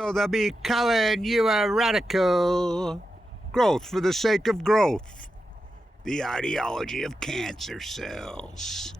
So they'll be calling you a radical. Growth for the sake of growth. The ideology of cancer cells.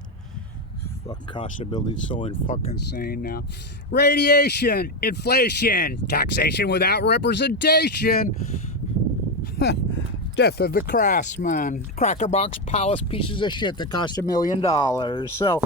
Fuck, cost of building so fucking insane now. Radiation, inflation, taxation without representation. Death of the craftsman. Crackerbox palace pieces of shit that cost $1 million. So,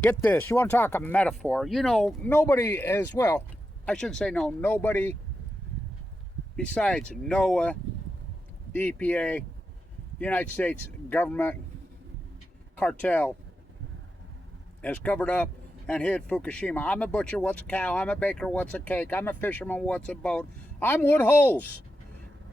get this. You want to talk a metaphor? You know, nobody as well. I shouldn't say no. Nobody besides NOAA, the EPA, the United States government cartel has covered up and hid Fukushima. I'm a butcher, what's a cow? I'm a baker, what's a cake? I'm a fisherman, what's a boat? I'm wood holes.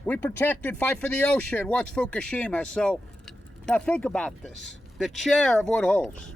We protect and fight for the ocean. What's Fukushima? So, now think about this. The chair of wood holes.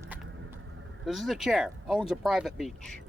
This is the chair. Owns a private beach.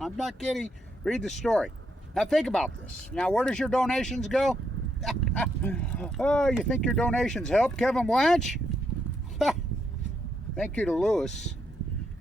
I'm not kidding. Read the story. Now think about this. Now where does your donations go? Oh, you think your donations help Kevin Blanch? Thank you to Lewis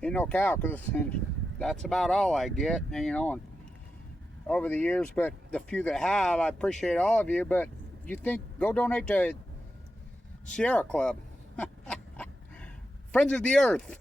in Ocala, and that's about all I get, you know, and over the years. But the few that have, I appreciate all of you. But you think, go donate to Sierra Club, Friends of the Earth,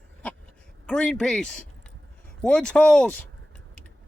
Greenpeace, Woods Holes.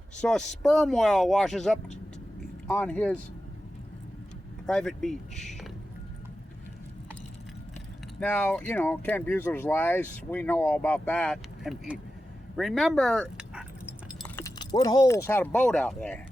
So a sperm whale washes up on his private beach. Now, you know, Ken Buesler's lies, we know all about that. And remember, Wood Holes had a boat out there.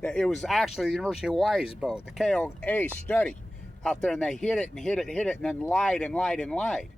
It was actually the University of Hawaii's boat, the KOA study out there, and they hid it and hid it and hid it, and then lied and lied and lied.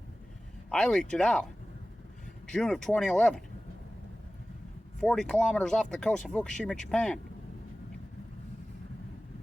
I leaked it out. June of 2011. 40 kilometers off the coast of Fukushima, Japan.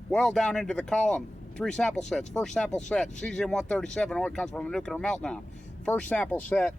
Well down into the column. 3 sample sets. First sample set, cesium-137, oil comes from a nuclear meltdown. First sample set,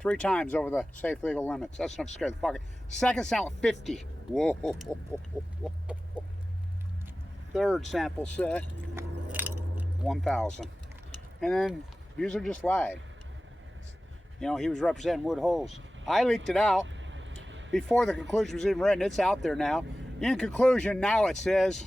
3 times over the safe legal limits. That's enough to scare the fuck out. Second sample, 50. Whoa. Third sample set, 1,000. And then Buesler just lied. You know, he was representing Wood Holes. I leaked it out before the conclusion was even written. It's out there now. In conclusion, now it says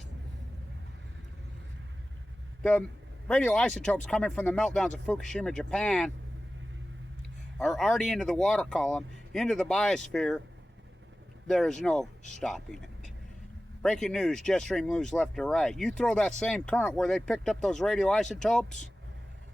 the radioisotopes coming from the meltdowns of Fukushima, Japan are already into the water column, into the biosphere. There is no stopping it. Breaking news, Jetstream news left or right. You throw that same current where they picked up those radioisotopes,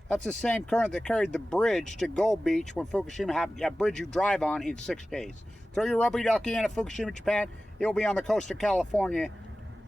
that's the same current that carried the bridge to Gold Beach when Fukushima happened, a bridge you drive on in 6 days. Throw your rubber ducky in at Fukushima, Japan, it'll be on the coast of California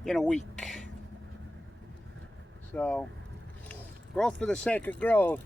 in a week. So, growth for the sake of growth.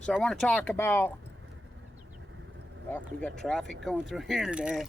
So I want to talk about, well, we got traffic going through here today.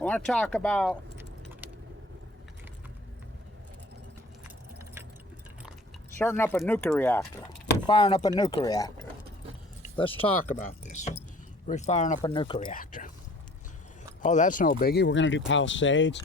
I want to talk about starting up a nuclear reactor, firing up a nuclear reactor. Let's talk about this. We're firing up a nuclear reactor. Oh, that's no biggie. We're going to do Palisades.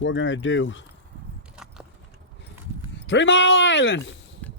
We're going to do 3 Mile Island.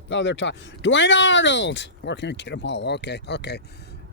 Oh, they're talking. Dwayne Arnold. We're going to get them all. Okay.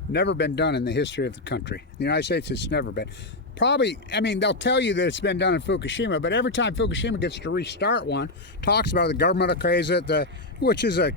Never been done in the history of the country. In the United States, it's never been. Probably, I mean, they'll tell you that it's been done in Fukushima, but every time Fukushima gets to restart one, talks about the government okays it, which is a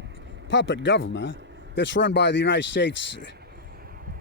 puppet government that's run by the United States.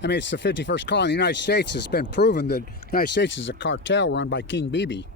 I mean, it's the 51st colony. The United States has been proven that the United States is a cartel run by King Bibi.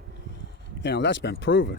You know, that's been proven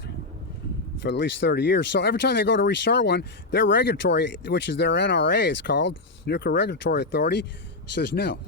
for at least 30 years. So every time they go to restart one, their regulatory, which is their NRA, is called, Nuclear Regulatory Authority, says no.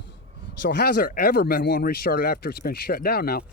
So has there ever been one restarted after it's been shut down? Now,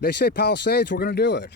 they say Palisades, we're going to do it.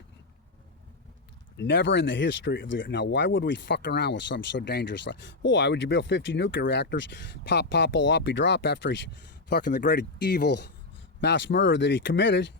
Never in the history of the... Now, why would we fuck around with something so dangerous? Like, well, why would you build 50 nuclear reactors, pop, loppy, drop after he's fucking the great evil mass murder that he committed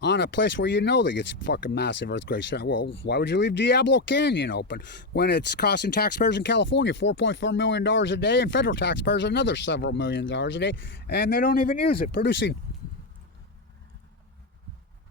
on a place where you know that gets fucking massive earthquakes? Well, why would you leave Diablo Canyon open when it's costing taxpayers in California $4.4 million a day and federal taxpayers another several $millions a day, and they don't even use it, producing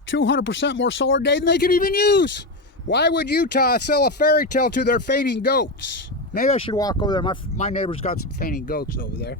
200% more solar day than they can even use? Why would Utah sell a fairy tale to their fainting goats? Maybe I should walk over there. My neighbor's got some fainting goats over there.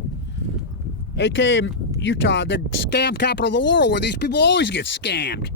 aka Utah, the scam capital of the world, where these people always get scammed.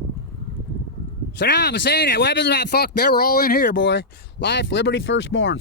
Saddam Hussein, that weapons, that fuck, they were all in here, boy. Life, liberty, firstborn.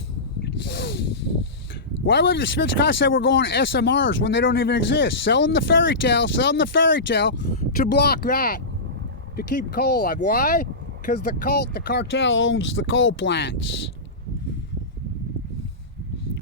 Why would the Spitz-Cost say we're going SMRs when they don't even exist? Sell them the fairy tale, to block that, to keep coal alive. Why? Because the cartel owns the coal plants.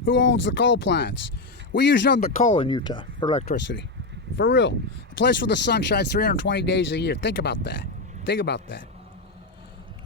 Who owns the coal plants? We use nothing but coal in Utah for electricity. For real. A place where the sun shines 320 days a year. Think about that. Think about that.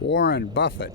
Warren Buffett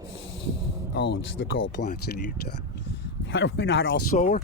owns the coal plants in Utah. Why are we not all solar?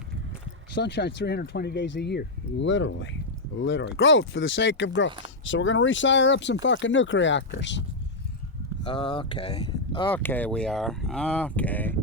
Sun shines 320 days a year. Literally. Literally. Growth for the sake of growth. So we're going to refire up some fucking nuclear reactors. Okay. Okay, we are. Okay.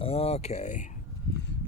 Okay.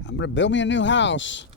I'm going to build me a new house.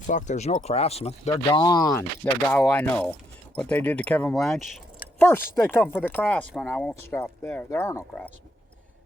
Fuck, there's no craftsmen. They're gone. They're gone. Oh, I know. What they did to Kevin Blanche. First, they come for the craftsmen. I won't stop there. There are no craftsmen.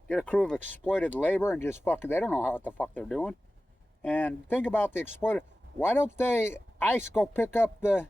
Get a crew of exploited labor and just fucking, they don't know what the fuck they're doing. And think about the exploited. Why don't ICE go pick up the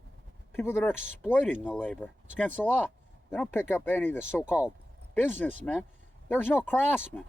people that are exploiting the labor? It's against the law. They don't pick up any of the so-called businessmen. There's no craftsmen.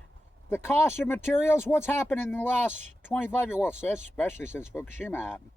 The cost of materials, what's happened in the last 25 years? Well, especially since Fukushima happened.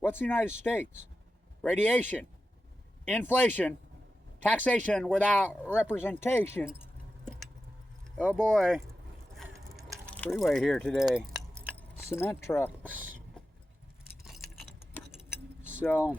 What's the United States? Radiation, inflation, taxation without representation. Oh boy. Freeway here today. Cement trucks. So,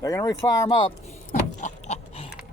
they're going to refire them up.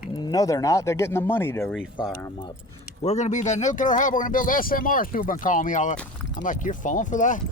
No, they're not. They're getting the money to refire them up. We're going to be the nuclear hub. We're going to build SMRs. People have been calling me all that. I'm like, you're falling for that?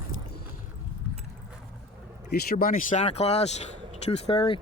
Easter Bunny, Santa Claus, Tooth Fairy,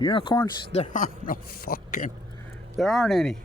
unicorns? There aren't no fucking... There aren't any.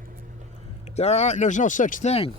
There's no such thing.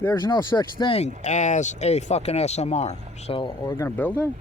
There's no such thing as a fucking SMR. So, we're going to build it?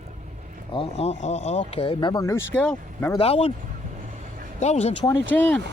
Okay. Remember New Scale? Remember that one? That was in 2010.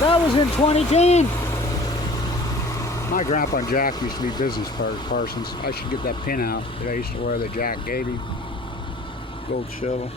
That was in 2010. My grandpa and Jack used to be business parsons. I should get that pin out that I used to wear that Jack gave me. Gold shovel.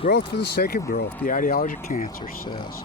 Growth for the sake of growth. The ideology of cancer cells.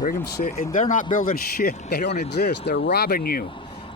Brigham City. And they're not building shit. They don't exist. They're robbing you.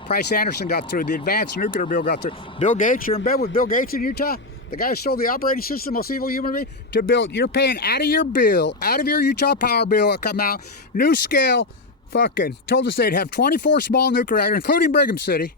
Price Anderson got through. The advanced nuclear bill got through. Bill Gates, you're in bed with Bill Gates in Utah? The guy who stole the operating system, most evil human being, to build. You're paying out of your bill, out of your Utah power bill, it come out. New Scale fucking told us they'd have 24 small nuclear reactors, including Brigham City,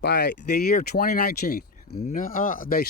by the year 2019. No, they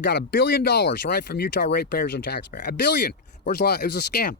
got $1 billion right from Utah ratepayers and taxpayers. $1 billion. Where's the lot? It was a scam.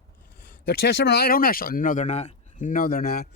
They're testing them. I don't actually. No, they're not. No, they're not.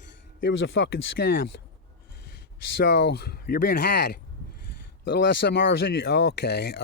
It was a fucking scam. So you're being had. Little SMRs in you. Okay.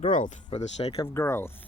Growth for the sake of growth.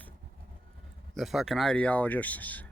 The fucking ideologists.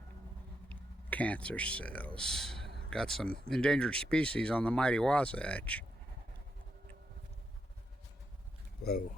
Cancer cells. Got some endangered species on the mighty Wasatch. Whoa.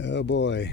Oh boy.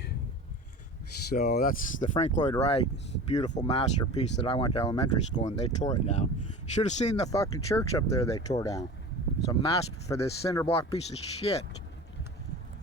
So that's the Frank Lloyd Wright beautiful masterpiece that I went to elementary school and they tore it down. Should have seen the fucking church up there they tore down. It's a master for this cinder block piece of shit.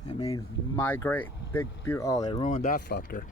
I mean, my great big beautiful... Oh, they ruined that fucker.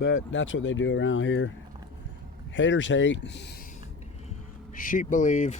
But that's what they do around here. Haters hate. Sheep believe.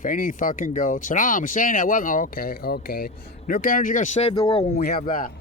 Fainting fucking goats. And I'm saying that weapon. Oh, okay. Nuclear energy gonna save the world when we have that.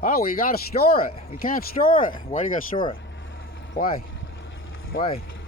Oh, well, you gotta store it. You can't store it. Why do you gotta store it? Why?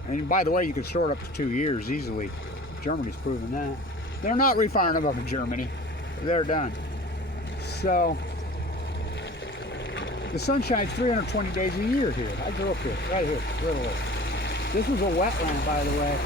And by the way, you can store it up to 2 years easily. Germany's proven that. They're not refiring them up in Germany. They're done. So, the sun shines 320 days a year here. I grew up here, right here, literally. This was a wetland, by the way.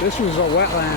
This was a wetland.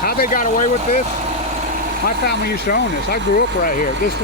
How they got away with this? My family used to own this. I grew up right here. This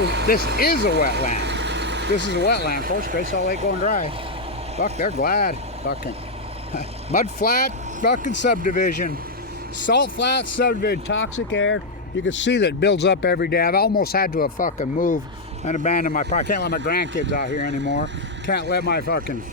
is a wetland. This is a wetland. Of course, Great Salt Lake going dry. Fuck, they're glad. Fucking mud flat, fucking subdivision. Salt flat subdivision, toxic air. You can see that it builds up every day. I've almost had to have fucking moved And abandon my, I can't let my grandkids out here anymore. Can't let my fucking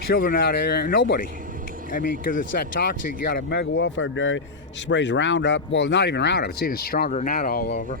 children out here. Nobody. I mean, because it's that toxic. You got a mega welfare dairy, sprays Roundup. Well, not even Roundup. It's even stronger than that all over.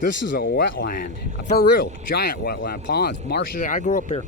This is a wetland. For real. Giant wetland. Ponds, marshes. I grew up here.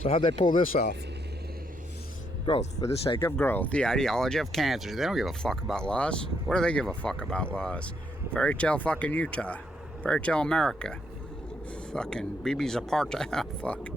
So how'd they pull this off? Growth. For the sake of growth. The ideology of cancer. They don't give a fuck about laws. What do they give a fuck about laws? Fairy tale fucking Utah. Fairy tale America. Fucking BB's apartheid. Fuck.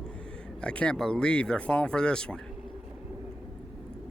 I can't believe they're falling for this one.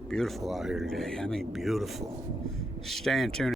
Beautiful out here today. I mean, beautiful. Stay in tune.